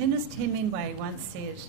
Ernest Hemingway once said,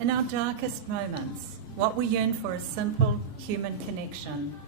"In our darkest moments, what we yearn for is simple human connection,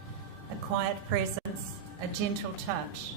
a quiet presence, a gentle touch.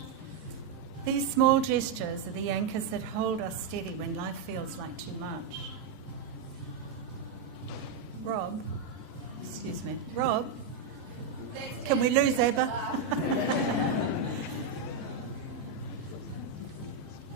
These small gestures are the anchors that hold us steady when life feels like too much." Rob, can we lose Abba?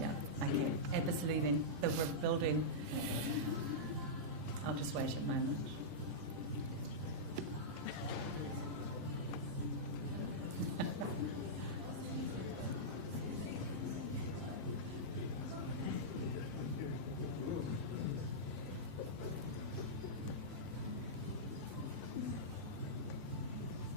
Yeah, okay. Abba's leaving the building. I'll just wait a moment.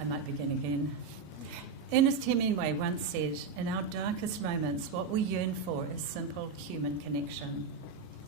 I might begin again. Ernest Hemingway once said, "In our darkest moments, what we yearn for is simple human connection,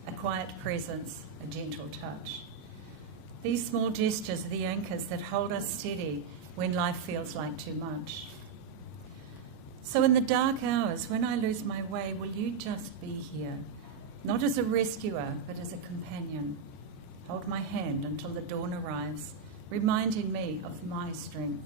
a quiet presence, a gentle touch. These small gestures are the anchors that hold us steady when life feels like too much." So in the dark hours, when I lose my way, will you just be here, not as a rescuer, but as a companion? Hold my hand until the dawn arrives, reminding me of my strength.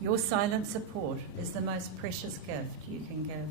Your silent support is the most precious gift you can give.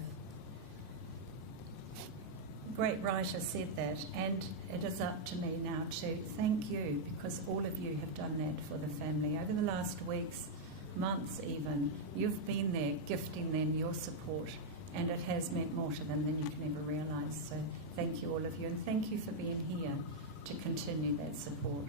A great writer said that, and it is up to me now to thank you, because all of you have done that for the family. Over the last weeks, months even, you've been there gifting them your support, and it has meant more to them than you can ever realise. So thank you, all of you, and thank you for being here to continue that support.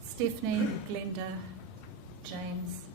Stephanie, Glenda, James,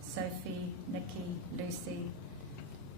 Sophie, Nikki, Lucy,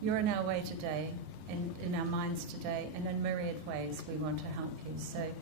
you're in our way today, and in our minds today, and in myriad ways we want to help you. So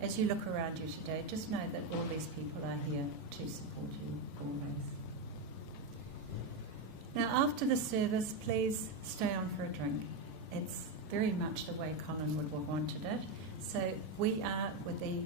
as you look around you today, just know that all these people are here to support you always. Now after the service, please stay on for a drink. It's very much the way Colin would have wanted it. So we are, with the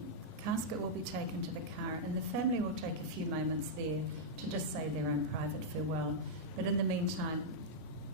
casket will be taken to the car, and the family will take a few moments there to just say their own private farewell. But in the meantime,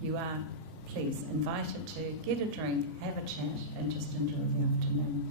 you are, please, invited to get a drink, have a chat, and just enjoy the afternoon.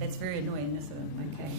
That's very annoying, isn't it? Okay.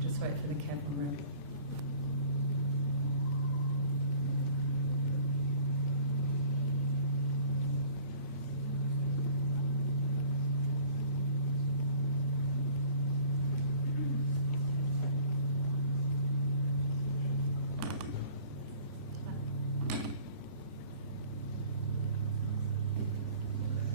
Just wait for the cap and wrap.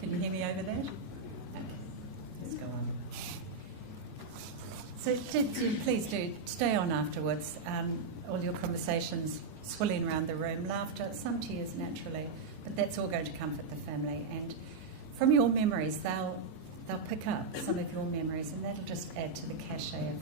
Can you hear me over that? Okay, let's go on. So please do stay on afterwards. All your conversations swirling around the room, laughter, some tears naturally, but that's all going to comfort the family. And from your memories, they'll pick up some of your memories, and that'll just add to the cachet of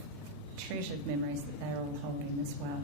treasured memories that they're all holding as well.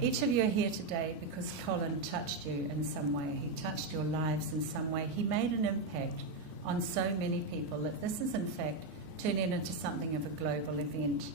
Each of you are here today because Colin touched you in some way. He touched your lives in some way. He made an impact on so many people that this is in fact turning into something of a global event.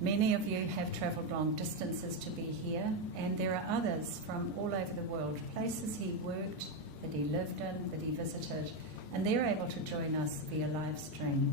Many of you have travelled long distances to be here, and there are others from all over the world, places he worked, that he lived in, that he visited, and they're able to join us via live stream.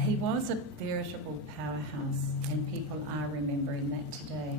He was a veritable powerhouse, and people are remembering that today.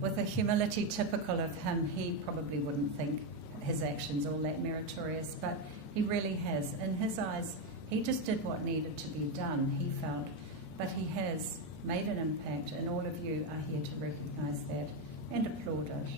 With a humility typical of him, he probably wouldn't think his actions all that meritorious, but he really has. In his eyes, he just did what needed to be done, he felt, but he has made an impact, and all of you are here to recognise that and applaud it.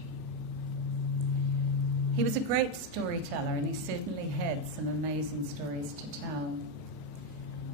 He was a great storyteller, and he certainly had some amazing stories to tell.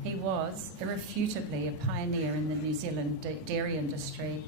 He was irrefutably a pioneer in the New Zealand dairy industry,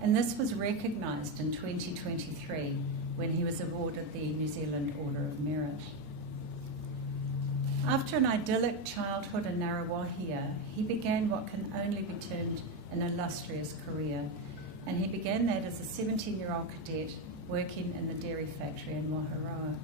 and this was recognised in 2023 when he was awarded the New Zealand Order of Merit. After an idyllic childhood in Ngaruawahia, he began what can only be termed an illustrious career, and he began that as a 17-year-old cadet working in the dairy factory in Waharoa.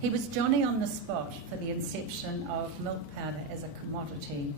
He was Johnny on the spot for the inception of milk powder as a commodity,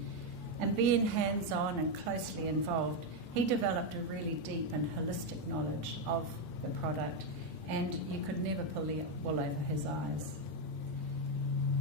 and being hands-on and closely involved, he developed a really deep and holistic knowledge of the product, and you could never pull the wool over his eyes.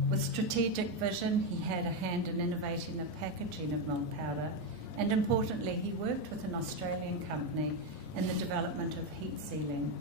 With strategic vision, he had a hand in innovating the packaging of milk powder, and importantly, he worked with an Australian company in the development of heat sealing.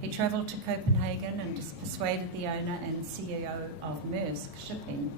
He travelled to Copenhagen and persuaded the owner and CEO of Maersk Shipping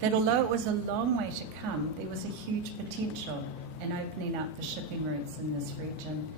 that although it was a long way to come, there was a huge potential in opening up the shipping routes in this region.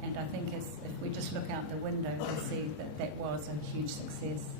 And I think if we just look out the window, we'll see that that was a huge success.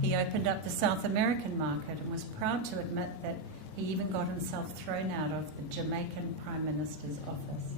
He opened up the South American market and was proud to admit that he even got himself thrown out of the Jamaican Prime Minister's office.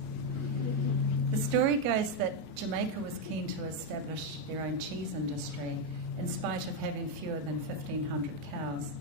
The story goes that Jamaica was keen to establish their own cheese industry in spite of having fewer than 1,500 cows.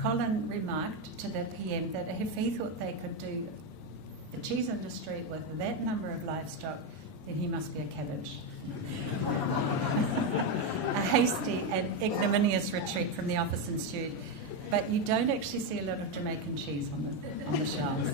Colin remarked to the PM that if he thought they could do the cheese industry with that number of livestock, then he must be a cabbage. A hasty and ignominious retreat from the office ensued, but you don't actually see a lot of Jamaican cheese on the shelves.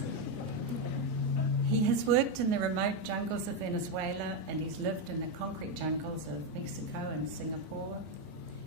He has worked in the remote jungles of Venezuela, and he's lived in the concrete jungles of Mexico and Singapore.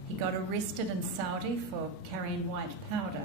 He got arrested in Saudi for carrying white powder,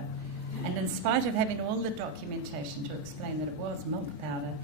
and in spite of having all the documentation to explain that it was milk powder,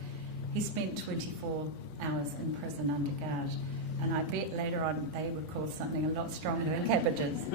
he spent 24 hours in prison under guard. And I bet later on they would call something a lot stronger than cabbages.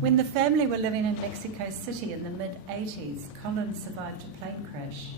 When the family were living in Mexico City in the mid-80s, Colin survived a plane crash.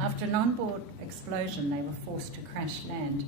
After an onboard explosion, they were forced to crash land.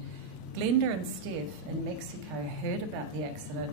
Glenda and Steph in Mexico heard about the accident,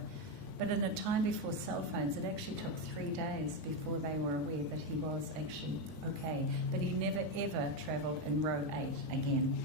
but in a time before cell phones, it actually took 3 days before they were aware that he was actually okay. But he never ever travelled in row 8 again.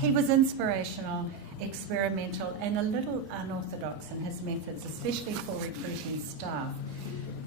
He was inspirational, experimental, and a little unorthodox in his methods, especially for recruiting staff.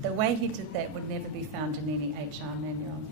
The way he did that would never be found in any HR manual.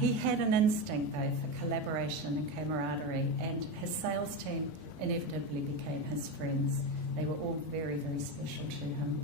He had an instinct, though, for collaboration and camaraderie, and his sales team inevitably became his friends. They were all very, very special to him.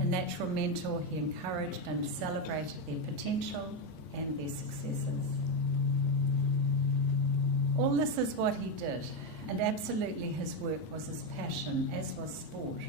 A natural mentor, he encouraged and celebrated their potential and their successes. All this is what he did, and absolutely his work was his passion, as was sport.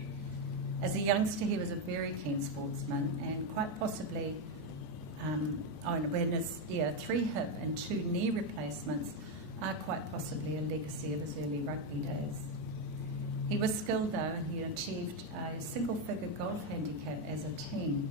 As a youngster, he was a very keen sportsman, and quite possibly, when 3 hip and 2 knee replacements are quite possibly a legacy of his early rugby days. He was skilled, though, and he achieved a single-figure golf handicap as a teen.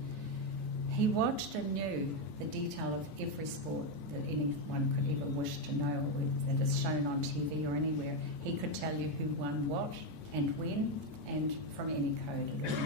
He watched and knew the detail of every sport that anyone could ever wish to know, that is shown on TV or anywhere. He could tell you who won what and when, and from any code at all.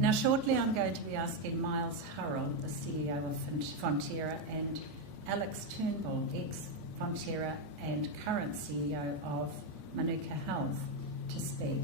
Now, shortly I'm going to be asking Miles Hurrell, the CEO of Fonterra, and Alex Turnbull, ex-Fonterra and current CEO of Manuka Health, to speak.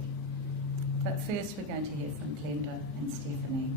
But first we're going to hear from Glenda and Stephanie,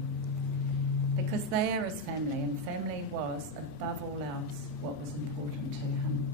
because they are his family, and family was, above all else, what was important to him.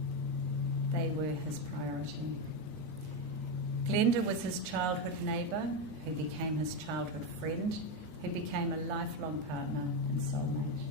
They were his priority. Glenda was his childhood neighbour, who became his childhood friend, who became a lifelong partner and soulmate.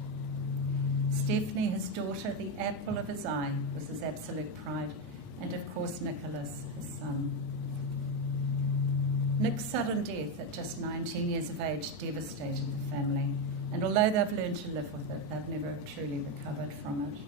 Stephanie, his daughter, the apple of his eye, was his absolute pride, and of course Nicholas, his son. Nick's sudden death at just 19 years of age devastated the family, and although they've learned to live with it, they've never truly recovered from it.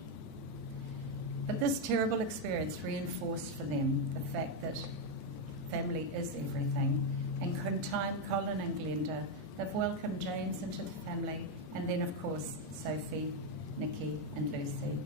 But this terrible experience reinforced for them the fact that family is everything, and in time, Colin and Glenda have welcomed James into the family, and then of course Sophie, Nikki and Lucy.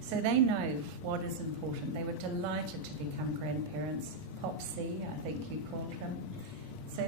So they know what is important. They were delighted to become grandparents. Popsy, I think you called him. So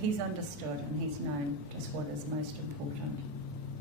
he's understood and he's known just what is most important.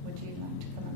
Would you like to come up?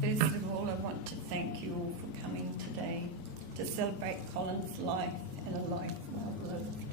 First of all, I want to thank you all for coming today to celebrate Colin's life and a life well lived.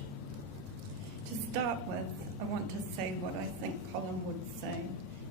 To start with, I want to say what I think Colin would say,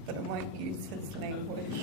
but I won't use his language.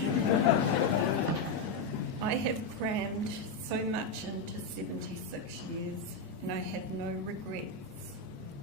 I have crammed so much into 76 years, and I have no regrets.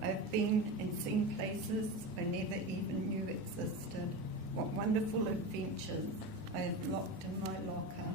I've been and seen places I never even knew existed. What wonderful adventures I have locked in my locker.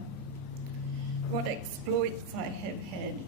What exploits I have had.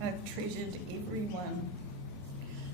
I've treasured every one.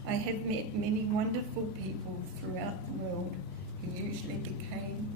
I have met many wonderful people throughout the world who usually became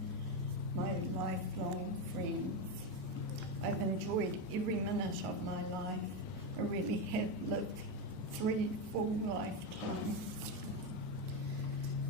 my lifelong friends. I've enjoyed every minute of my life. I really have lived 3 full lifetimes.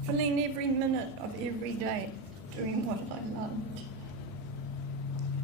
Filling every minute of every day doing what I loved.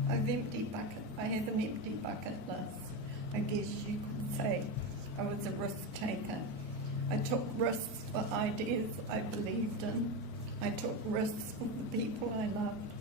I have an empty bucket list. I guess you could say I was a risk taker. I took risks for ideas I believed in. I took risks for the people I loved.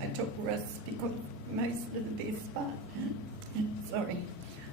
I took risks because most of the best part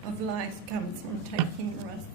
of life comes from taking risks.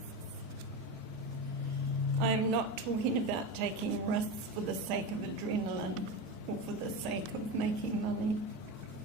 I am not talking about taking risks for the sake of adrenaline or for the sake of making money.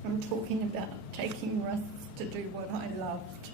I'm talking about taking risks to do what I loved.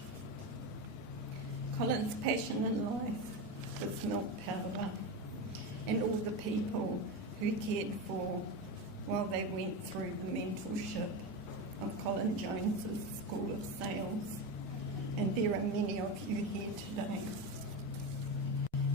Colin's passion in life was milk powder and all the people who cared for while they went through the mentorship of Colin Jones's School of Sales. And there are many of you here today.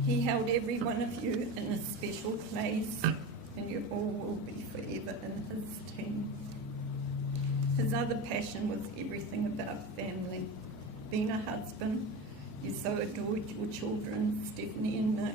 He held every one of you in a special place, and you all will be forever in his team. His other passion was everything about family. Being a husband, you so adored your children, Stephanie and Nick,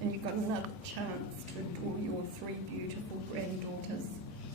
and you got another chance to adore your 3 beautiful granddaughters,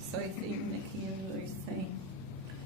Sophie, Nikki and Lucy,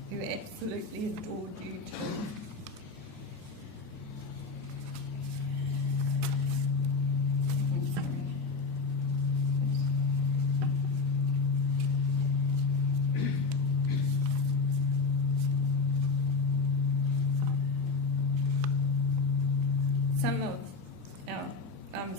who absolutely adored you too.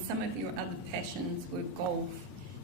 Some of your other passions were golf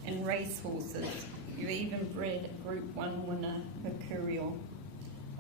and racehorses. You even bred a Group 1 winner, Mercurial.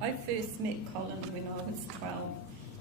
I first met Colin when I was 12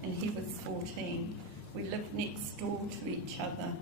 and he was 14. We lived next door to each other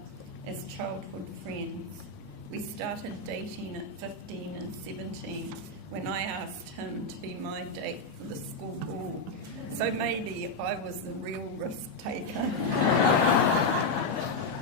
as childhood friends. We started dating at 15 and 17 when I asked him to be my date for the school ball. So maybe I was the real risk taker.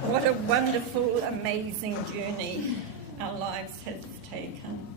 What a wonderful, amazing journey our lives have taken.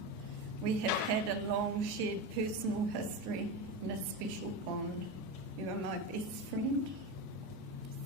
We have had a long shared personal history and a special bond. You are my best friend,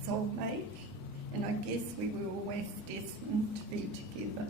soulmate, and I guess we were always destined to be together.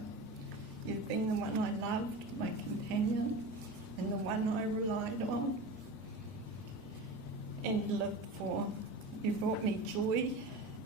You've been the one I loved, my companion, and the one I relied on and lived for. You brought me joy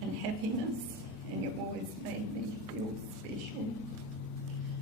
and happiness, and you always made me feel special.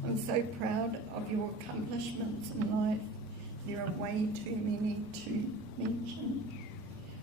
I'm so proud of your accomplishments in life. There are way too many to mention.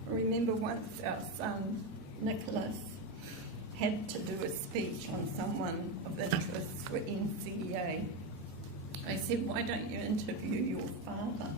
I remember once our son, Nicholas, had to do a speech on someone of interest for NCEA. I said, why don't you interview your father?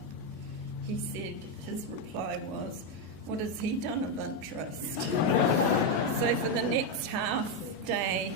He said, his reply was, what has he done of interest? So for the next half day,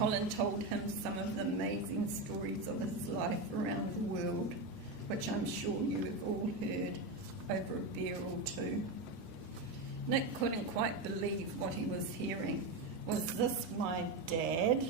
Colin told him some of the amazing stories of his life around the world, which I'm sure you have all heard over a beer or two. Nick couldn't quite believe what he was hearing. Was this my dad?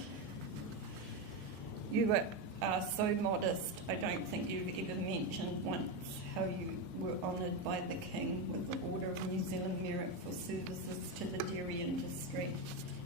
You are so modest. I don't think you've ever mentioned once how you were honoured by the King with the Order of New Zealand Merit for services to the dairy industry.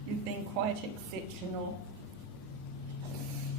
You've been quite exceptional.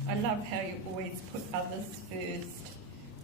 I love how you always put others first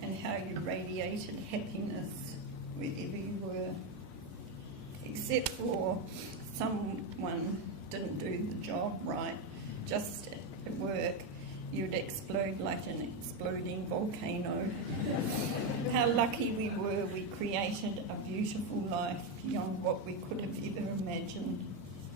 and how you radiated happiness wherever you were. Except for someone didn't do the job right, just at work, you'd explode like an exploding volcano. How lucky we were we created a beautiful life beyond what we could have ever imagined.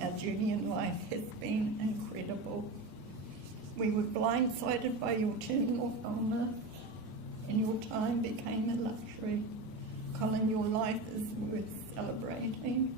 Our journey in life has been incredible. We were blindsided by your terminal illness, and your time became a luxury. Colin, your life is worth celebrating.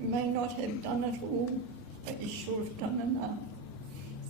You may not have done it all, but you sure have done enough.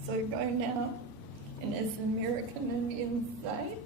So go now, and as the American Indians say,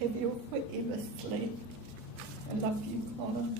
have your forever sleep. I love you, Colin.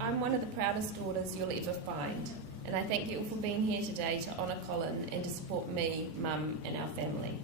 I'm one of the proudest daughters you'll ever find, and I thank you all for being here today to honour Colin and to support me, Mum, and our family.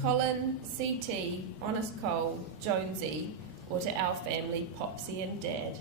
Colin, CT, Honest Cole, Jonesy, or to our family, Popsy and Dad.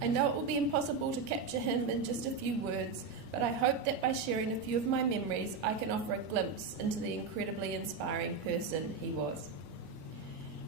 I know it will be impossible to capture him in just a few words, but I hope that by sharing a few of my memories, I can offer a glimpse into the incredibly inspiring person he was.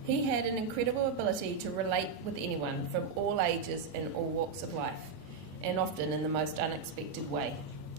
He had an incredible ability to relate with anyone from all ages and all walks of life, and often in the most unexpected way.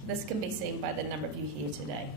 This can be seen by the number of you here today.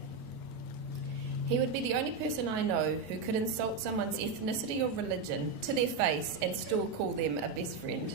He would be the only person I know who could insult someone's ethnicity or religion to their face and still call them a best friend.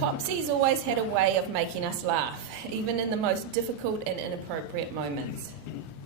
Popsy's always had a way of making us laugh, even in the most difficult and inappropriate moments.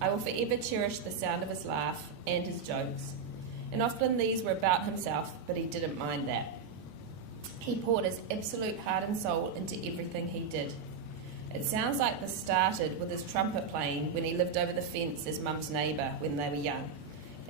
I will forever cherish the sound of his laugh and his jokes. And often these were about himself, but he didn't mind that. He poured his absolute heart and soul into everything he did. It sounds like this started with his trumpet playing when he lived over the fence as Mum's neighbour when they were young.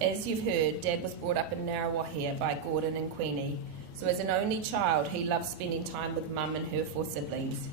As you've heard, Dad was brought up in Ngaruawahia by Gordon and Queenie, so as an only child he loved spending time with Mum and her 4 siblings.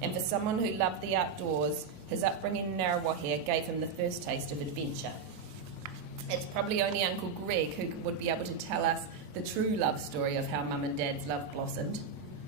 And for someone who loved the outdoors, his upbringing in Ngaruawahia gave him the first taste of adventure. It's probably only Uncle Greg who would be able to tell us the true love story of how Mum and Dad's love blossomed.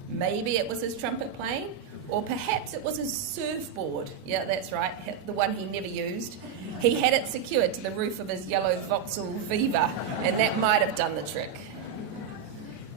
Maybe it was his trumpet playing, or perhaps it was his surfboard. Yeah, that's right, the one he never used. He had it secured to the roof of his yellow Vauxhall Viva, and that might have done the trick.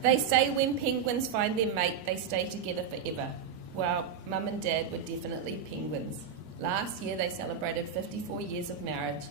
They say when penguins find their mate, they stay together forever. Well, Mum and Dad were definitely penguins. Last year they celebrated 54 years of marriage,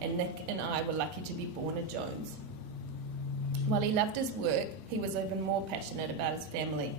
and Nick and I were lucky to be born a Jones. While he loved his work, he was even more passionate about his family.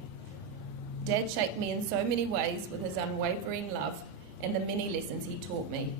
Dad shaped me in so many ways with his unwavering love and the many lessons he taught me.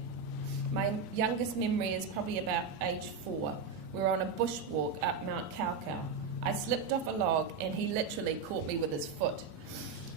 My youngest memory is probably about age 4. We were on a bushwalk up Mount Kaukau. I slipped off a log and he literally caught me with his foot.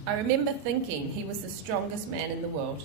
I remember thinking he was the strongest man in the world.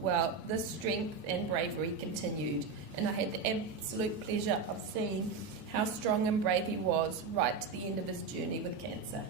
Well, this strength and bravery continued, and I had the absolute pleasure of seeing how strong and brave he was right to the end of his journey with cancer.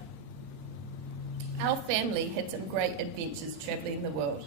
Our family had some great adventures travelling the world.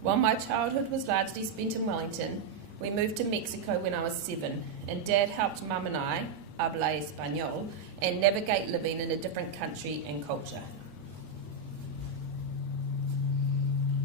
While my childhood was largely spent in Wellington, we moved to Mexico when I was 7, and Dad helped Mum and I, habla español, and navigate living in a different country and culture.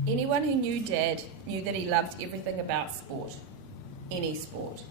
Anyone who knew Dad knew that he loved everything about sport, any sport.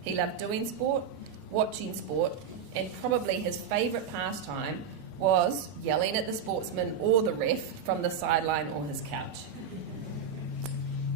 He loved doing sport, watching sport, and probably his favourite pastime was yelling at the sportsman or the ref from the sideline or his couch.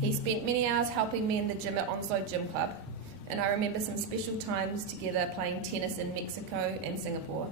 He spent many hours helping me in the gym at Onslow Gym Club, and I remember some special times together playing tennis in Mexico and Singapore.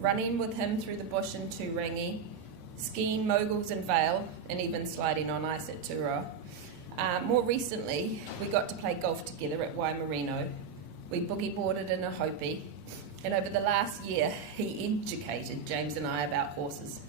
running with him through the bush in Turangi, skiing moguls in Vale, and even sliding on ice at Turoa. More recently, we got to play golf together at Waimarino. We boogie-boarded in a Hopi, and over the last year, he educated James and I about horses.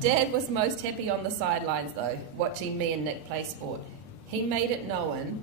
Dad was most happy on the sidelines, though, watching me and Nick play sport. He made it known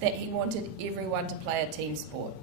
that he wanted everyone to play a team sport.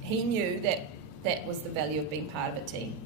He knew that was the value of being part of a team.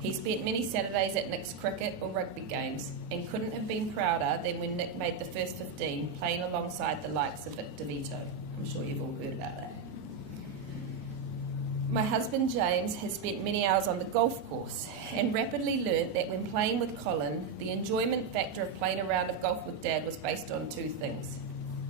He spent many Saturdays at Nick's cricket or rugby games and couldn't have been prouder than when Nick made the first 15 playing alongside the likes of Victor Vito. I'm sure you've all heard about that. My husband James has spent many hours on the golf course and rapidly learnt that when playing with Colin, the enjoyment factor of playing a round of golf with Dad was based on two things.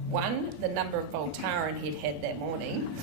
One, the number of Voltaren he'd had that morning,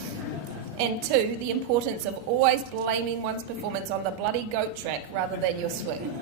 and two, the importance of always blaming one's performance on the bloody goat track rather than your swing.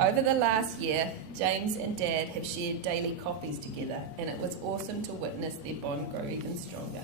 Over the last year, James and Dad have shared daily coffees together, and it was awesome to witness their bond grow even stronger.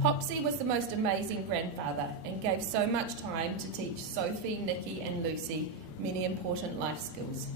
Popsy was the most amazing grandfather and gave so much time to teach Sophie, Nikki and Lucy many important life skills.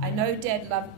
I know Dad loved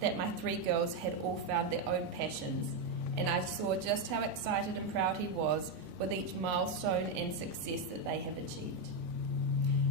that my three girls had all found their own passions, and I saw just how excited and proud he was with each milestone and success that they have achieved.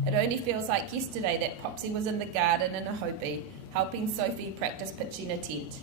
It only feels like yesterday that Popsy was in the garden in a Hopi helping Sophie practice pitching a tent.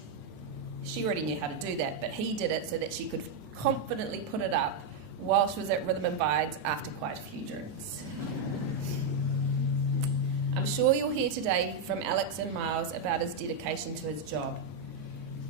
She already knew how to do that, but he did it so that she could confidently put it up while she was at Rhythm and Vibes after quite a few drinks. I'm sure you'll hear today from Alex and Miles about his dedication to his job,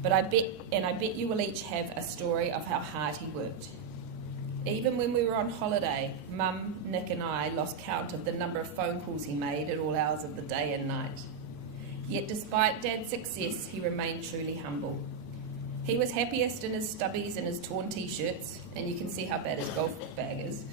but I bet you will each have a story of how hard he worked. Even when we were on holiday, Mum, Nick and I lost count of the number of phone calls he made at all hours of the day and night. Yet despite Dad's success, he remained truly humble. He was happiest in his stubbies and his torn t-shirts, and you can see how bad his golf bag is.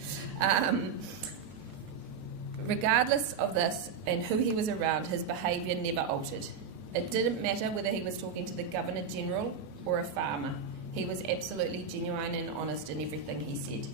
Regardless of this and who he was around, his behaviour never altered. It didn't matter whether he was talking to the Governor-General or a farmer. He was absolutely genuine and honest in everything he said.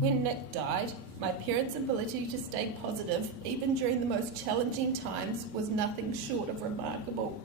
When Nick died, my parents' ability to stay positive, even during the most challenging times, was nothing short of remarkable.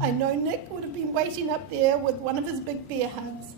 I know Nick would have been waiting up there with one of his big bear hugs.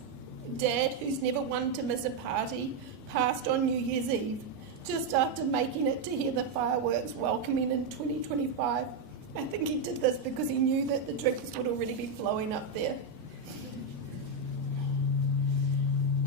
Dad, who's never one to miss a party, passed on New Year's Eve, just after making it to hear the fireworks welcoming in 2025. I think he did this because he knew that the drinks would already be flowing up there.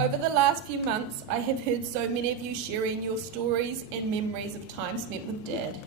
Over the last few months, I have heard so many of you sharing your stories and memories of time spent with Dad.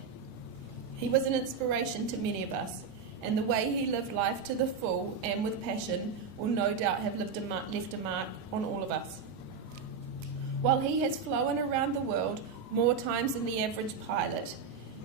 He was an inspiration to many of us, and the way he lived life to the full and with passion will no doubt have left a mark on all of us. While he has flown around the world more times than the average pilot,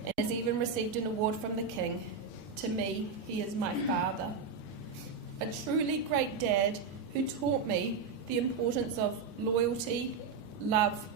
and has even received an award from the King, to me, he is my father. A truly great dad who taught me the importance of loyalty, love,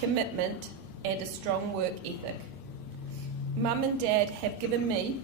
commitment, and a strong work ethic. Mum and Dad have given me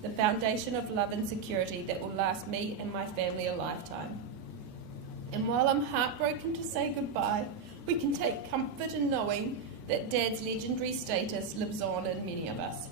the foundation of love and security that will last me and my family a lifetime. And while I'm heartbroken to say goodbye, we can take comfort in knowing that Dad's legendary status lives on in many of us.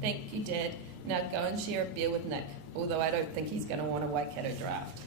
Thank you, Dad. Now go and share a beer with Nick, although I don't think he's going to want a Waikato draft.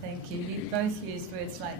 Thank you. You both used words like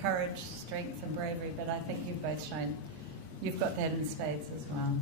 courage, strength and bravery, but I think you've both shown you've got that in spades as well.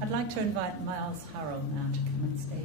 I'd like to invite Miles Hurrell now to come and speak.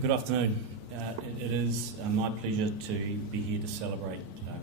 Good afternoon. It is my pleasure to be here to celebrate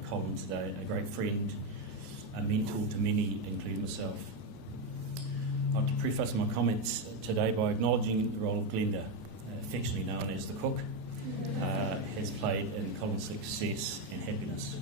Colin today, a great friend, a mentor to many, including myself. I'd like to preface my comments today by acknowledging the role of Glenda, affectionately known as the Cook, has played in Colin's success and happiness.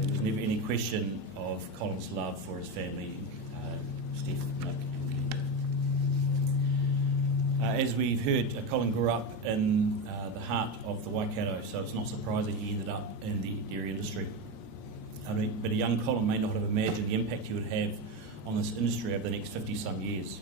There was never any question of Colin's love for his family, Steph, Nick, and Kelly. As we've heard, Colin grew up in the heart of the Waikato, so it's not surprising he ended up in the dairy industry. But a young Colin may not have imagined the impact he would have on this industry over the next 50-some years.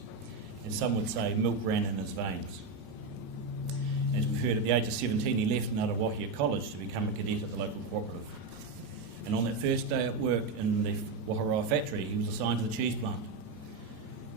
And some would say milk ran in his veins. As we've heard, at the age of 17, he left Ngaruawahia College to become a cadet at the local cooperative. And on that first day at work in the Waharoa factory, he was assigned to the cheese plant.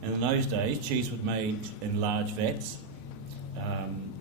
And in those days, cheese was made in large vats,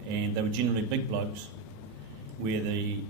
and they were generally big blokes where the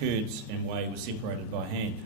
curds and whey were separated by hand.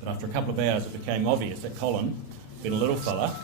But after a couple of hours, it became obvious that Colin, being a little fella,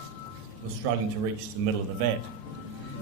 was struggling to reach the middle of the vat.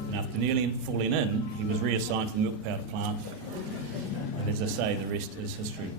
And after nearly falling in, he was reassigned to the milk powder plant. And as I say, the rest is history.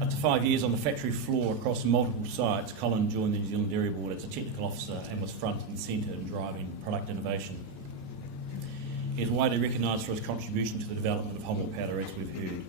After 5 years on the factory floor across multiple sites, Colin joined the New Zealand Dairy Board as a technical officer and was front and centre in driving product innovation. He is widely recognised for his contribution to the development of whole milk powder, as we've heard,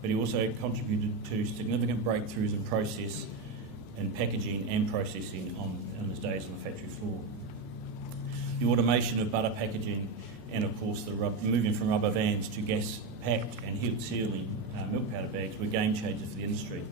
but he also contributed to significant breakthroughs in process in packaging and processing in his days on the factory floor. The automation of butter packaging and, of course, the moving from rubber vans to gas-packed and heat sealing milk powder bags were game changers for the industry.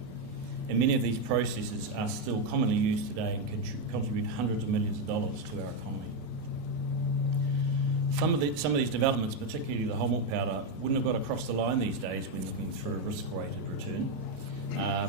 And many of these processes are still commonly used today and contribute hundreds of millions of dollars to our economy. Some of these developments, particularly the whole milk powder, wouldn't have got across the line these days when looking through a risk-weighted return.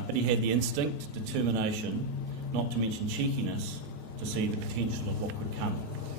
But he had the instinct, determination, not to mention cheekiness, to see the potential of what could come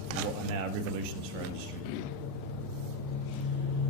and what are now revolutions for our industry.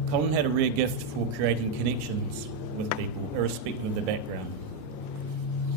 Colin had a rare gift for creating connections with people, irrespective of their background.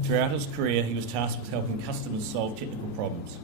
Throughout his career, he was tasked with helping customers solve technical problems.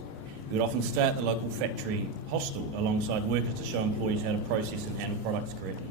He would often stay at the local factory hostel alongside workers to show employees how to process and handle products correctly.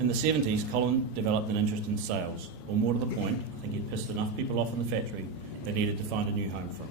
In the 70s, Colin developed an interest in sales, or more to the point, I think he'd pissed enough people off in the factory they needed to find a new home for him.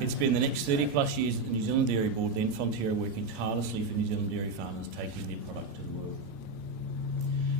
He'd spent the next 30 plus years at the New Zealand Dairy Board, then Fonterra, working tirelessly for New Zealand dairy farmers, taking their product to the world.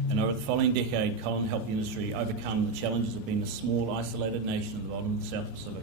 And over the following decade, Colin helped the industry overcome the challenges of being a small, isolated nation in the bottom of the South Pacific,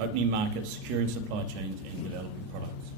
opening markets, securing supply chains, and developing products.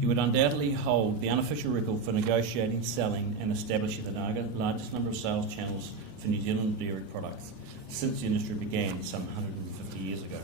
He would undoubtedly hold the unofficial record for negotiating, selling, and establishing the largest number of sales channels for New Zealand dairy products since the industry began some 150 years ago.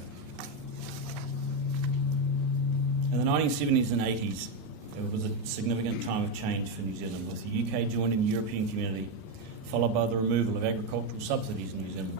In the 1970s and 80s, it was a significant time of change for New Zealand, with the UK joining the European community, followed by the removal of agricultural subsidies in New Zealand.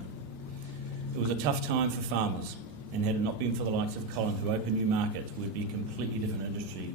It was a tough time for farmers, and had it not been for the likes of Colin, who opened new markets, we would be a completely different industry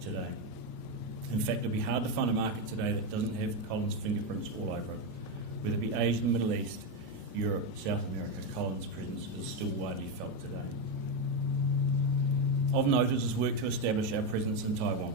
today. In fact, it would be hard to find a market today that doesn't have Colin's fingerprints all over it. Whether it be Asia, the Middle East, Europe, South America, Colin's presence is still widely felt today. Of note is his work to establish our presence in Taiwan.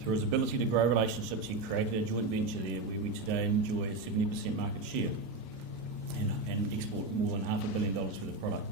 Through his ability to grow relationships, he created a joint venture there where we today enjoy a 70% market share and export more than $500 million worth of product.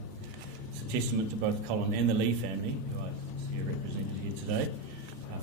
It's a testament to both Colin and the Lee family, who I see are represented here today,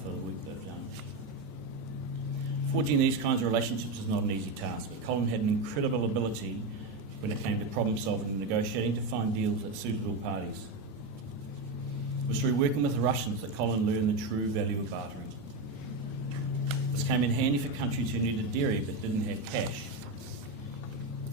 for the work they've done. Forging these kinds of relationships is not an easy task, but Colin had an incredible ability when it came to problem solving and negotiating to find deals that suited all parties. It was through working with the Russians that Colin learned the true value of bartering. This came in handy for countries who needed dairy but didn't have cash.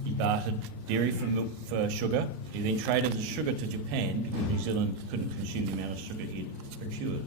He bartered dairy for milk for sugar. He then traded the sugar to Japan because New Zealand couldn't consume the amount of sugar he'd procured.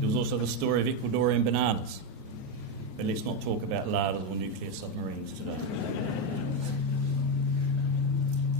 There was also the story of Ecuadorian bananas. But let's not talk about larders or nuclear submarines today.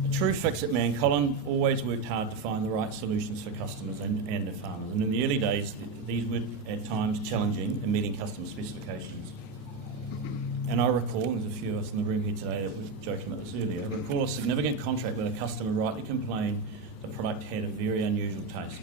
A true fix-it man, Colin always worked hard to find the right solutions for customers and their farmers. And in the early days, these were at times challenging in meeting customer specifications. And I recall, and there's a few of us in the room here today that were joking about this earlier, I recall a significant contract where the customer rightly complained the product had a very unusual taste.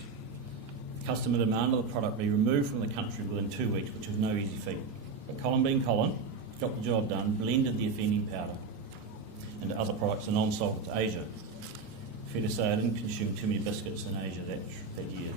The customer demanded the product be removed from the country within 2 weeks, which was no easy feat. But Colin, being Colin, got the job done, blended the offending powder into other products and on-sold it to Asia. Fair to say I didn't consume too many biscuits in Asia that year.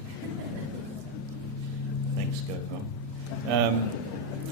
Thanks, GoCom.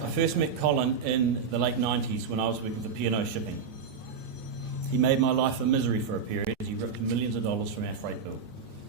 I first met Colin in the late 90s when I was working for P&O Shipping. He made my life a misery for a period as he ripped millions of dollars from our freight bill.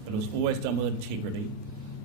But it was always done with integrity,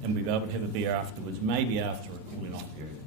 and we'd be able to have a beer afterwards, maybe after a cooling off period.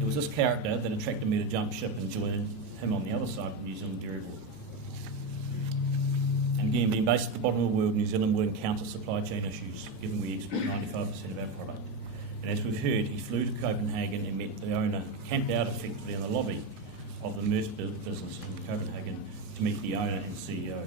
It was this character that attracted me to jump ship and join him on the other side of the New Zealand dairy board. And again, being based at the bottom of the world, New Zealand would encounter supply chain issues, given we export 95% of our product. And as we've heard, he flew to Copenhagen and met the owner, camped out effectively in the lobby of the Maersk business in Copenhagen to meet the owner and CEO.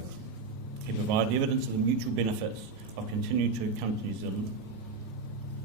He provided evidence of the mutual benefits of continuing to come to New Zealand.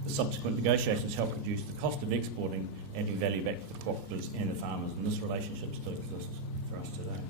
The subsequent negotiations helped reduce the cost of exporting, adding value back to the cooperatives and the farmers, and this relationship still exists for us today.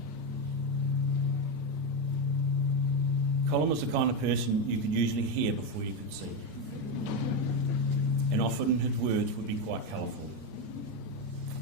Colin was the kind of person you could usually hear before you could see. And often his words would be quite colourful.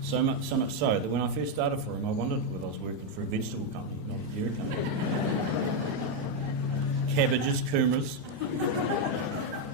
So much so that when I first started for him, I wondered whether I was working for a vegetable company, not a dairy company. Cabbages, kumaras.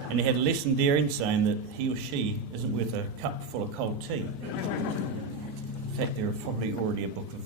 And he had a lesson daring saying that he or she isn't worth a cup full of cold tea. In fact, there are probably already a book of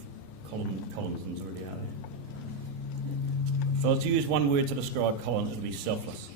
Collinsons already out there. If I was to use one word to describe Colin, it would be selfless.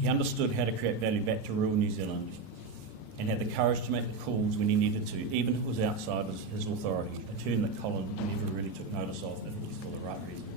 He understood how to create value back to rural New Zealand and had the courage to make the calls when he needed to, even if it was outside his authority, a turn that Colin never really took notice of if it was for the right reason.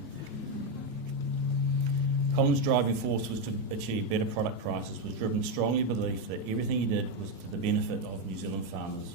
Colin's driving force was to achieve better product prices, was driven strongly by the belief that everything he did was to the benefit of New Zealand farmers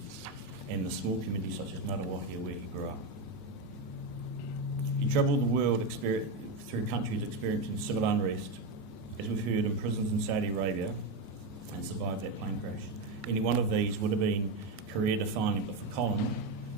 and the small communities such as Ngarawahia where he grew up. He travelled the world through countries experiencing civil unrest, as we've heard, in prisons in Saudi Arabia, and survived that plane crash. Any one of these would have been career-defining, but for Colin,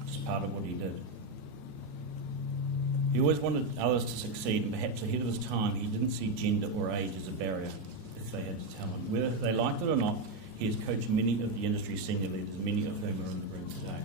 it's part of what he did. He always wanted others to succeed, and perhaps ahead of his time, he didn't see gender or age as a barrier if they had talent. Whether they liked it or not, he has coached many of the industry's senior leaders, many of whom are in the room today.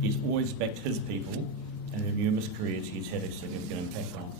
He's always backed his people, and in numerous careers he's had a significant impact on.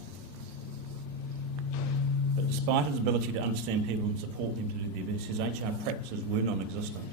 But despite his ability to understand people and support them to do their best, his HR practices were non-existent.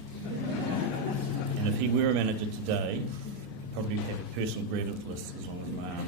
And if he were a manager today, he'd probably have a personal grievance list as long as my arm.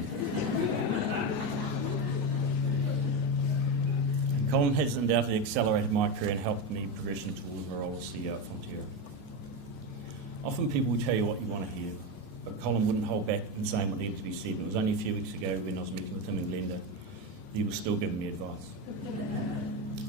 And Colin has undoubtedly accelerated my career and helped me progression towards my role as CEO at Fonterra. Often people will tell you what you want to hear, but Colin wouldn't hold back in saying what needed to be said. And it was only a few weeks ago when I was meeting with him in Glenda, he was still giving me advice.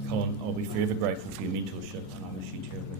Colin, I'll be forever grateful for your mentorship, and I miss you terribly.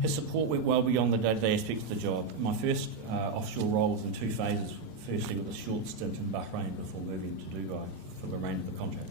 His support went well beyond the day-to-day aspects of the job. My first offshore role was in two phases. Firstly, with a short stint in Bahrain before moving to Dubai for the remainder of the contract.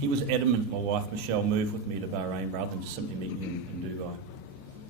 He was adamant my wife Michelle move with me to Bahrain rather than just simply meeting him in Dubai.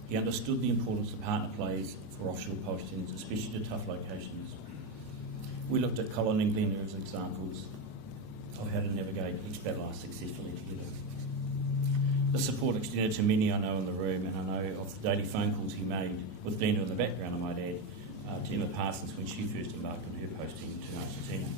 He understood the importance a partner plays for offshore postings, especially to tough locations. We looked at Colin and Glenda as examples of how to navigate expat life successfully together. The support extended to many I know in the room, and I know of the daily phone calls he made with Glenda in the background, I might add, to Emma Parsons when she first embarked on her posting to Argentina.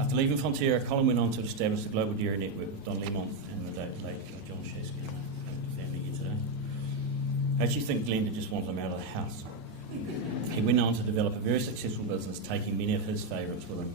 After leaving Fonterra, Colin went on to establish the Global Dairy Network with Don Lemont and the late John Shasky, the family here today. I actually think Glenda just wanted him out of the house. He went on to develop a very successful business, taking many of his favourites with him.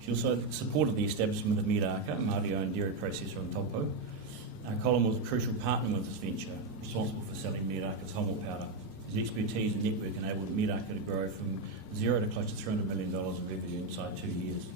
She also supported the establishment of Miraka, a Māori-owned dairy processor in Taupo. Colin was a crucial partner with this venture, responsible for selling Miraka's whole milk powder. His expertise and network enabled Miraka to grow from zero to close to $300 million in revenue inside 2 years.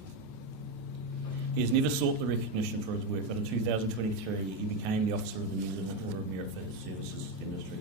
He has never sought the recognition for his work, but in 2023 he became the Officer of the New Zealand Order of Merit for his services industry.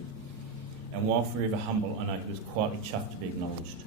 And while forever humble, I know he was quietly chuffed to be acknowledged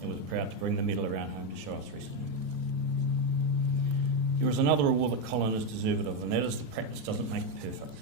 and was proud to bring the medal around home to show us recently. There is another award that Colin is deserving of, and that is the practice doesn't make perfect.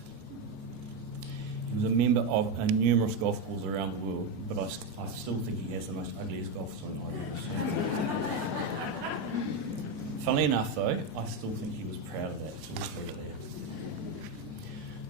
He was a member of numerous golf courses around the world, but I still think he has the most ugliest golf swing I've ever seen. Funnily enough though, I still think he was proud of that, so we'll leave it there.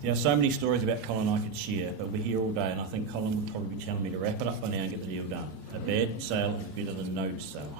There are so many stories about Colin I could share, but we're here all day, and I think Colin would probably be telling me to wrap it up by now and get the deal done. A bad sale is better than no sale.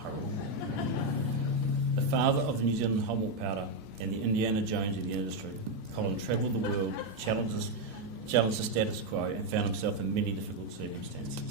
The father of the New Zealand whole milk powder and the Indiana Jones of the industry, Colin travelled the world, challenged the status quo, and found himself in many difficult circumstances,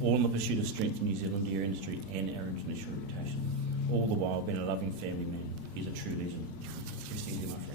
all in the pursuit of strength in New Zealand dairy industry and our international reputation. All the while being a loving family man. He's a true legend. Rest easy, my friend.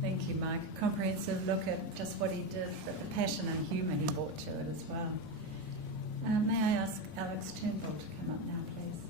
Thank you, Mike. A comprehensive look at just what he did, but the passion and humour he brought to it as well. May I ask Alex Turnbull to come up now, please?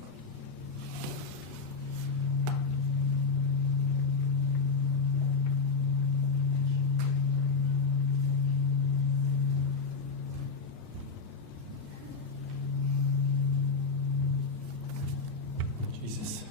Jesus.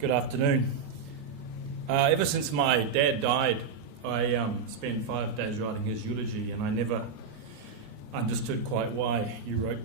Good afternoon. Ever since my dad died, I spent 5 days writing his eulogy, and I never understood quite why you wrote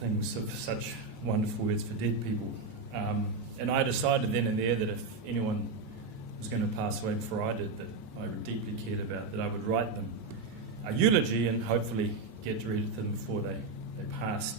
things of such wonderful words for dead people. And I decided then and there that if anyone was going to pass away before I did, that I deeply cared about, that I would write them a eulogy and hopefully get to read it to them before they passed.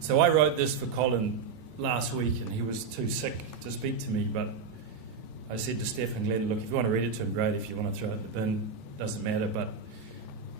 So I wrote this for Colin last week, and he was too sick to speak to me, but I said to Steph and Glenn, look, if you want to read it to him, great. If you want to throw it in the bin, doesn't matter, but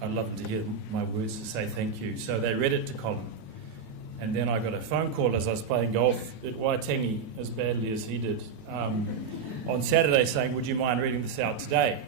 I'd love him to hear my words to say thank you. So they read it to Colin. And then I got a phone call as I was playing golf at Waitangi, as badly as he did, on Saturday saying, would you mind reading this out today?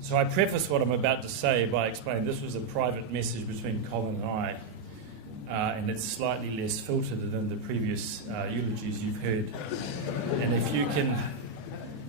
So I preface what I'm about to say by explaining this was a private message between Colin and I, and it's slightly less filtered than the previous eulogies you've heard. And if you can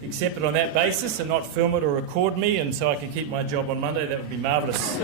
accept it on that basis and not film it or record me, and so I can keep my job on Monday, that would be marvellous.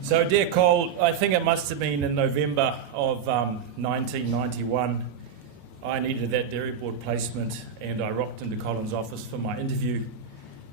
So, dear Cole, I think it must have been in November of 1991. I needed that dairy board placement, and I rocked into Colin's office for my interview.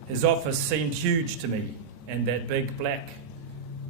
His office seemed huge to me, and that big black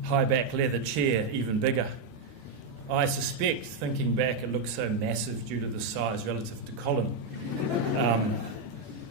high-back leather chair even bigger. I suspect, thinking back, it looks so massive due to the size relative to Colin.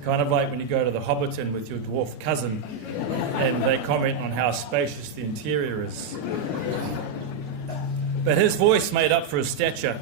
Kind of like when you go to the Hobbiton with your dwarf cousin and they comment on how spacious the interior is. But his voice made up for his stature,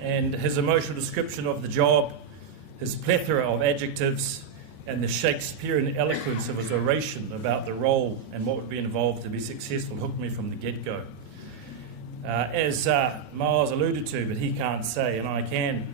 and his emotional description of the job, his plethora of adjectives, and the Shakespearean eloquence of his oration about the role and what would be involved to be successful hooked me from the get-go. As Miles alluded to, but he can't say, and I can,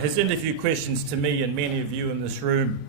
his interview questions to me and many of you in this room: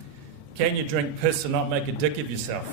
can you drink piss and not make a dick of yourself?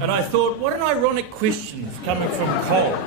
And I thought, what an ironic question coming from Cole,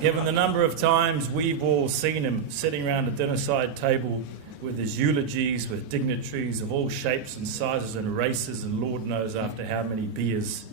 given the number of times we've all seen him sitting around a dinner-side table with his eulogies, with dignitaries of all shapes and sizes and races, and Lord knows after how many beers.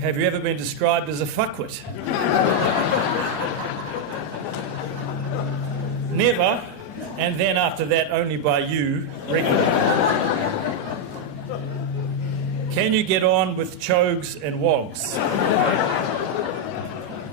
Have you ever been described as a fuckwit? Never, and then after that only by you regularly. Can you get on with chogues and wogs?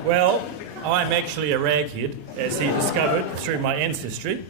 Well, I'm actually a raghead, as he discovered through my ancestry.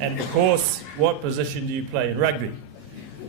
And of course, what position do you play in rugby?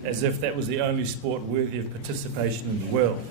As if that was the only sport worthy of participation in the world.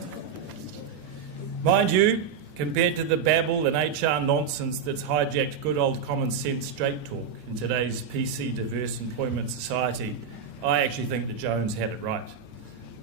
Mind you, compared to the babble and HR nonsense that's hijacked good old common sense straight talk in today's PC diverse employment society, I actually think that Jones had it right.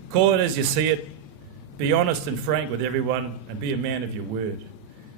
Call it as you see it, be honest and frank with everyone, and be a man of your word.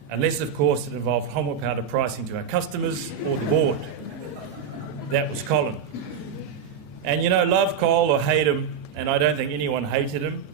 Unless, of course, it involved whole milk powder pricing to our customers or the board. That was Colin. And you know, love Cole or hate him, and I don't think anyone hated him,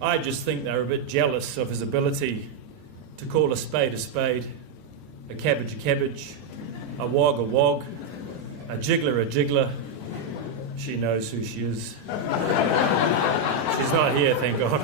I just think they were a bit jealous of his ability to call a spade, a cabbage, a wog, a jiggler. She knows who she is. She's not here, thank God.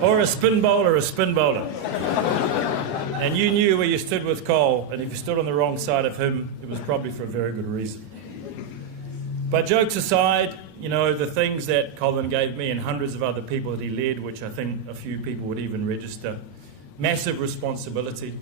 Or a spin bowler. And you knew where you stood with Cole, and if you stood on the wrong side of him, it was probably for a very good reason. But jokes aside, you know, the things that Colin gave me and hundreds of other people that he led, which I think a few people would even register, massive responsibility.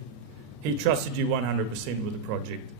He trusted you 100% with the project,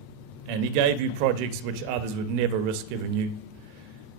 and he gave you projects which others would never risk giving you.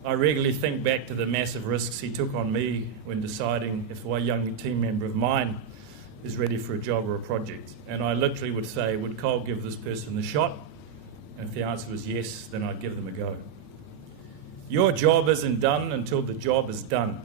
I regularly think back to the massive risks he took on me when deciding if a young team member of mine is ready for a job or a project. And I literally would say, would Cole give this person the shot? And if the answer was yes, then I'd give them a go. Your job isn't done until the job is done.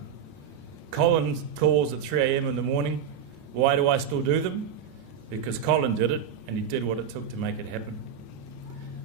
Colin calls at 3 a.m. in the morning. Why do I still do them? Because Colin did it, and he did what it took to make it happen.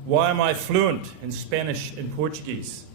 Why am I fluent in Spanish and Portuguese?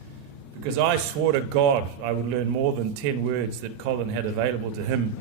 Because I swore to God I would learn more than 10 words that Colin had available to him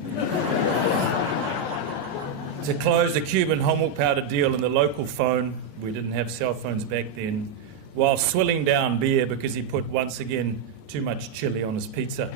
to close a Cuban whole milk powder deal in the local phone. We didn't have cell phones back then, while swilling down beer because he put, once again, too much chili on his pizza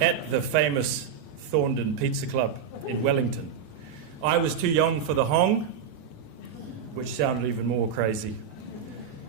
at the famous Thorndon Pizza Club in Wellington. I was too young for the hong, which sounded even more crazy.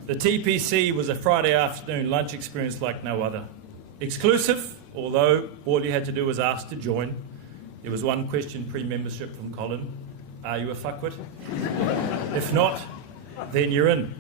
The TPC was a Friday afternoon lunch experience like no other. Exclusive, although all you had to do was ask to join. There was one question pre-membership from Colin: are you a fuckwit? If not, then you're in.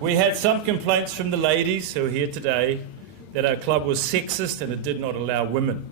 We had some complaints from the ladies who are here today that our club was sexist and it did not allow women.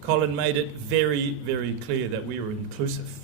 Colin made it very, very clear that we were inclusive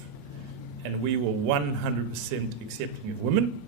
and we were 100% accepting of women,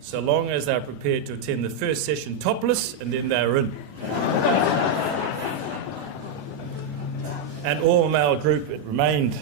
so long as they're prepared to attend the first session topless and then they're in. An all-male group it remained.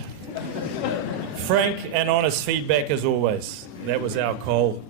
Frank and honest feedback as always. That was our Cole.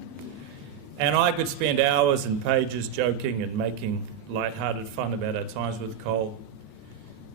And I could spend hours and pages joking and making light-hearted fun about our times with Cole.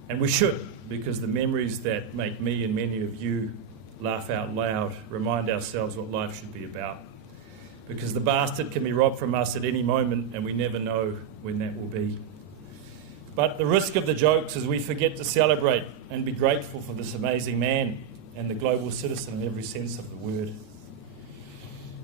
And we should, because the memories that make me and many of you laugh out loud remind ourselves what life should be about. Because the bastard can be robbed from us at any moment and we never know when that will be. But the risk of the jokes is we forget to celebrate and be grateful for this amazing man and the global citizen in every sense of the word.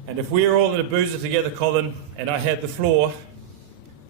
And if we're all in a boozer together, Colin, and I had the floor,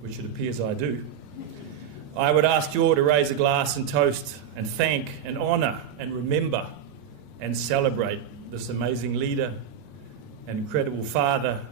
which it appears I do, I would ask you all to raise a glass and toast and thank and honour and remember and celebrate this amazing leader, an incredible father,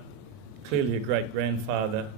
clearly a great-grandfather,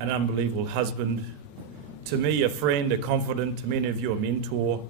an unbelievable husband, to me a friend, a confidant, to many of you a mentor,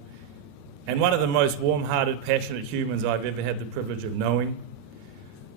and one of the most warm-hearted, passionate humans I've ever had the privilege of knowing,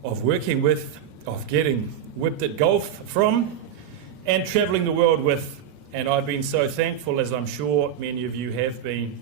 of working with, of getting whipped at golf from, and travelling the world with. And I've been so thankful, as I'm sure many of you have been,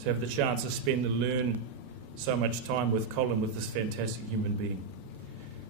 to have the chance to spend and learn so much time with Colin, with this fantastic human being.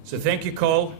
So thank you, Cole,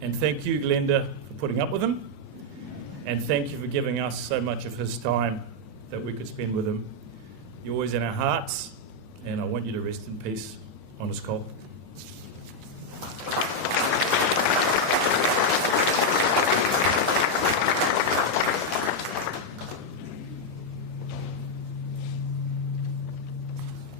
and thank you, Glenda, for putting up with him, and thank you for giving us so much of his time that we could spend with him. You're always in our hearts, and I want you to rest in peace, honest Cole.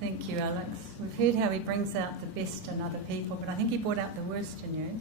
Thank you, Alex. We've heard how he brings out the best in other people, but I think he brought out the worst in you.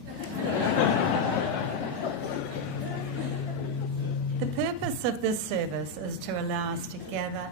The purpose of this service is to allow us to gather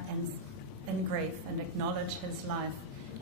in grief and acknowledge his life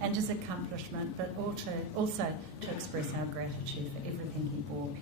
and his accomplishment, but also to express our gratitude for everything he brought.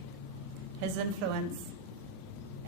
His influence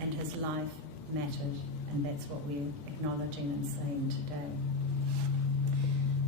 and his life mattered, and that's what we're acknowledging and saying today.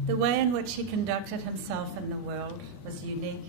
The way in which he conducted himself in the world was unique,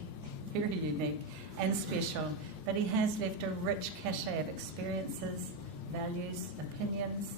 very unique and special, but he has left a rich cachet of experiences, values, opinions,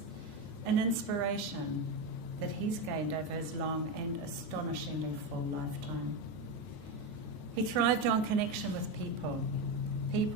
and inspiration that he's gained over his long and astonishingly full lifetime. He thrived on connection with people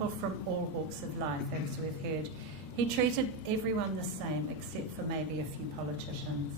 from all walks of life, as we've heard. He treated everyone the same, except for maybe a few politicians.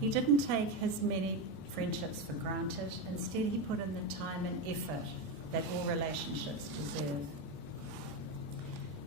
He didn't take his many friendships for granted. Instead, he put in the time and effort that all relationships deserve.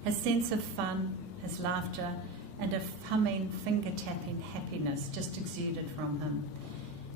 His sense of fun, his laughter, and a humming, finger-tapping happiness just exuded from him.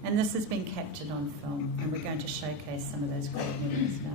And this has been captured on film, and we're going to showcase some of those great memories now.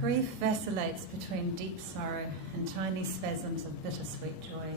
Grief vacillates between deep sorrow and tiny spasms of bittersweet joy.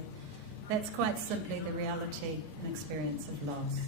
That's quite simply the reality and experience of loss.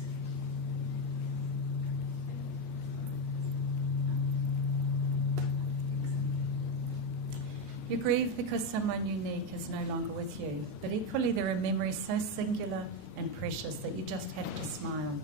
You grieve because someone unique is no longer with you, but equally there are memories so singular and precious that you just have to smile.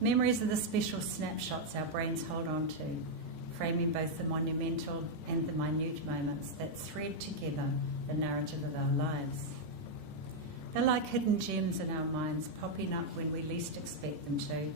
Memories are the special snapshots our brains hold on to, framing both the monumental and the minute moments that thread together the narrative of our lives. They're like hidden gems in our minds, popping up when we least expect them to,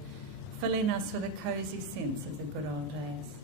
filling us with a cosy sense of the good old days.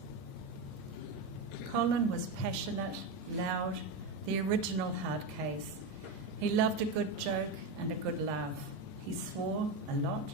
Colin was passionate, loud, the original hard case. He loved a good joke and a good laugh. He swore a lot,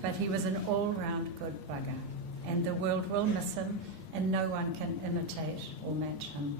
but he was an all-round good bugger, and the world will miss him, and no one can imitate or match him.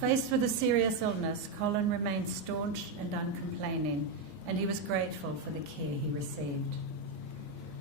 Faced with a serious illness, Colin remained staunch and uncomplaining, and he was grateful for the care he received.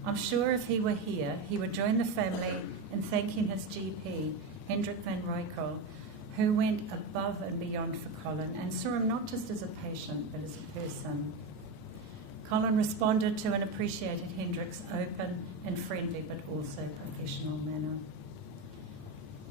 I'm sure if he were here, he would join the family in thanking his GP, Hendrik van Rooikel, who went above and beyond for Colin and saw him not just as a patient, but as a person. Colin responded to and appreciated Hendrik's open and friendly, but also professional manner.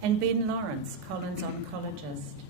And Ben Lawrence, Colin's oncologist.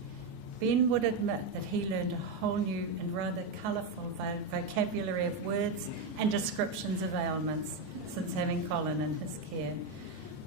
Ben would admit that he learned a whole new and rather colourful vocabulary of words and descriptions of ailments since having Colin in his care.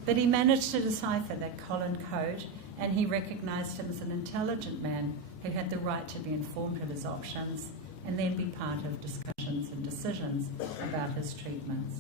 But he managed to decipher that Colin code, and he recognised him as an intelligent man who had the right to be informed of his options and then be part of discussions and decisions about his treatments.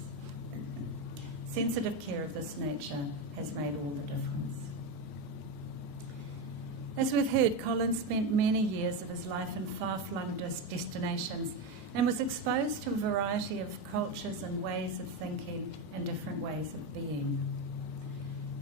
Sensitive care of this nature has made all the difference. As we've heard, Colin spent many years of his life in far-flung destinations and was exposed to a variety of cultures and ways of thinking and different ways of being.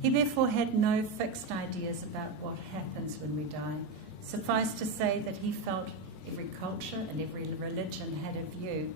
He therefore had no fixed ideas about what happens when we die. Suffice to say that he felt every culture and every religion had a view,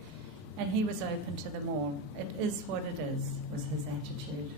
and he was open to them all. It is what it is, was his attitude.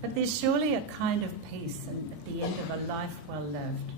But there's surely a kind of peace at the end of a life well lived,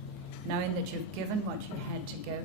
knowing that you've given what you had to give,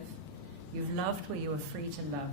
you've loved where you were free to love,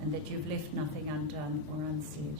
and that you've left nothing undone or unsaid.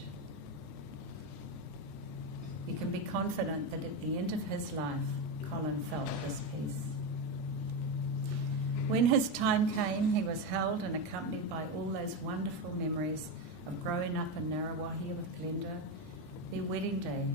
You can be confident that at the end of his life, Colin felt this peace. When his time came, he was held and accompanied by all those wonderful memories of growing up in Narrawahi with Glenda, their wedding day,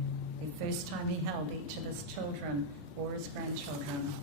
the first time he held each of his children or his grandchildren.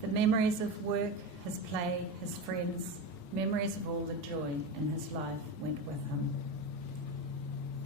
The memories of work, his play, his friends, memories of all the joy in his life went with him.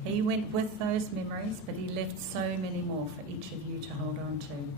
He went with those memories, but he left so many more for each of you to hold on to.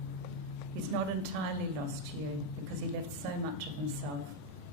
He's not entirely lost to you because he left so much of himself,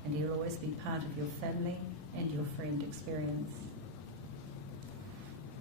and he'll always be part of your family and your friend experience.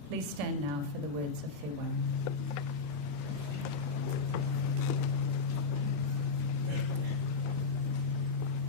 Please stand now for the words of farewell.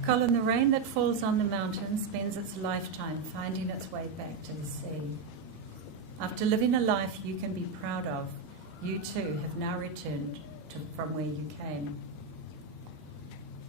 Colin, the rain that falls on the mountain spends its lifetime finding its way back to the sea. After living a life you can be proud of, you too have now returned from where you came.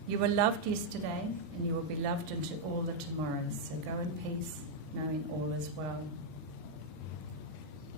You were loved yesterday, and you will be loved into all the tomorrows, so go in peace, knowing all is well.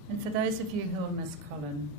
And for those of you who will miss Colin,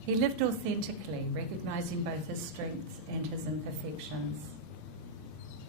he lived authentically, recognising both his strengths and his imperfections.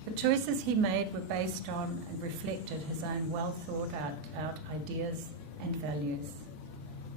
The choices he made were based on and reflected his own well thought out ideas and values.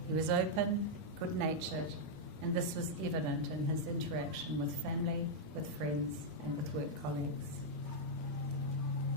He was open, good-natured, and this was evident in his interaction with family, with friends, and with work colleagues.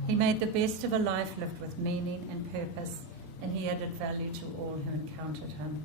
He made the best of a life lived with meaning and purpose, and he added value to all who encountered him.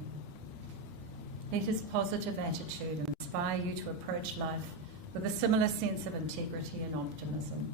Let his positive attitude inspire you to approach life with a similar sense of integrity and optimism.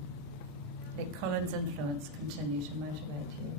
Let Colin's influence continue to motivate you.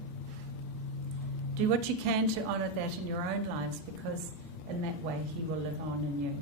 Do what you can to honour that in your own lives, because in that way he will live on in you.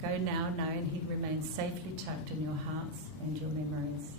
Go now knowing he remains safely tucked in your hearts and your memories.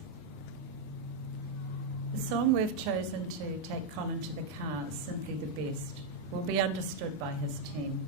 The song we've chosen to take Colin to the car, Simply the Best, will be understood by his team.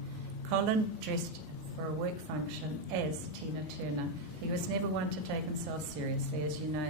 Colin dressed for a work function as Tina Turner. He was never one to take himself seriously, as you know,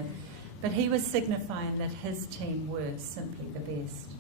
but he was signifying that his team were simply the best.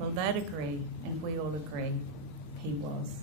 Well, they'd agree, and we all agree, he was.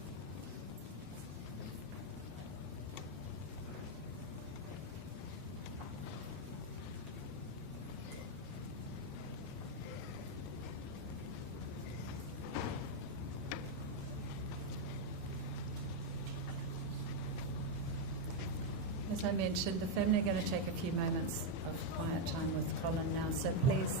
As I mentioned, the family are going to take a few moments of quiet time with Colin now, so please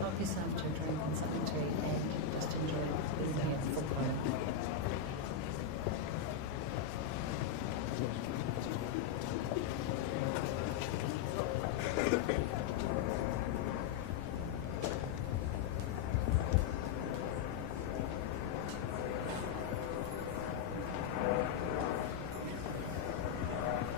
help yourself to a drink and something to eat and just enjoy being here for Colin.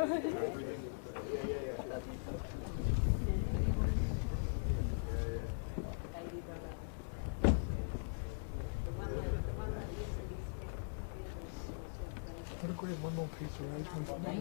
I'll grab one more piece of rosemary for me.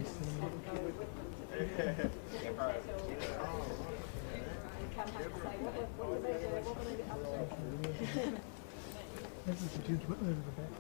This is a huge whitlow over the back.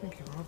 Thank you, Rob.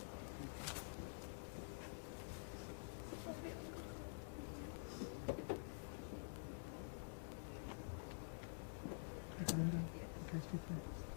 Take a window. Okay, step there.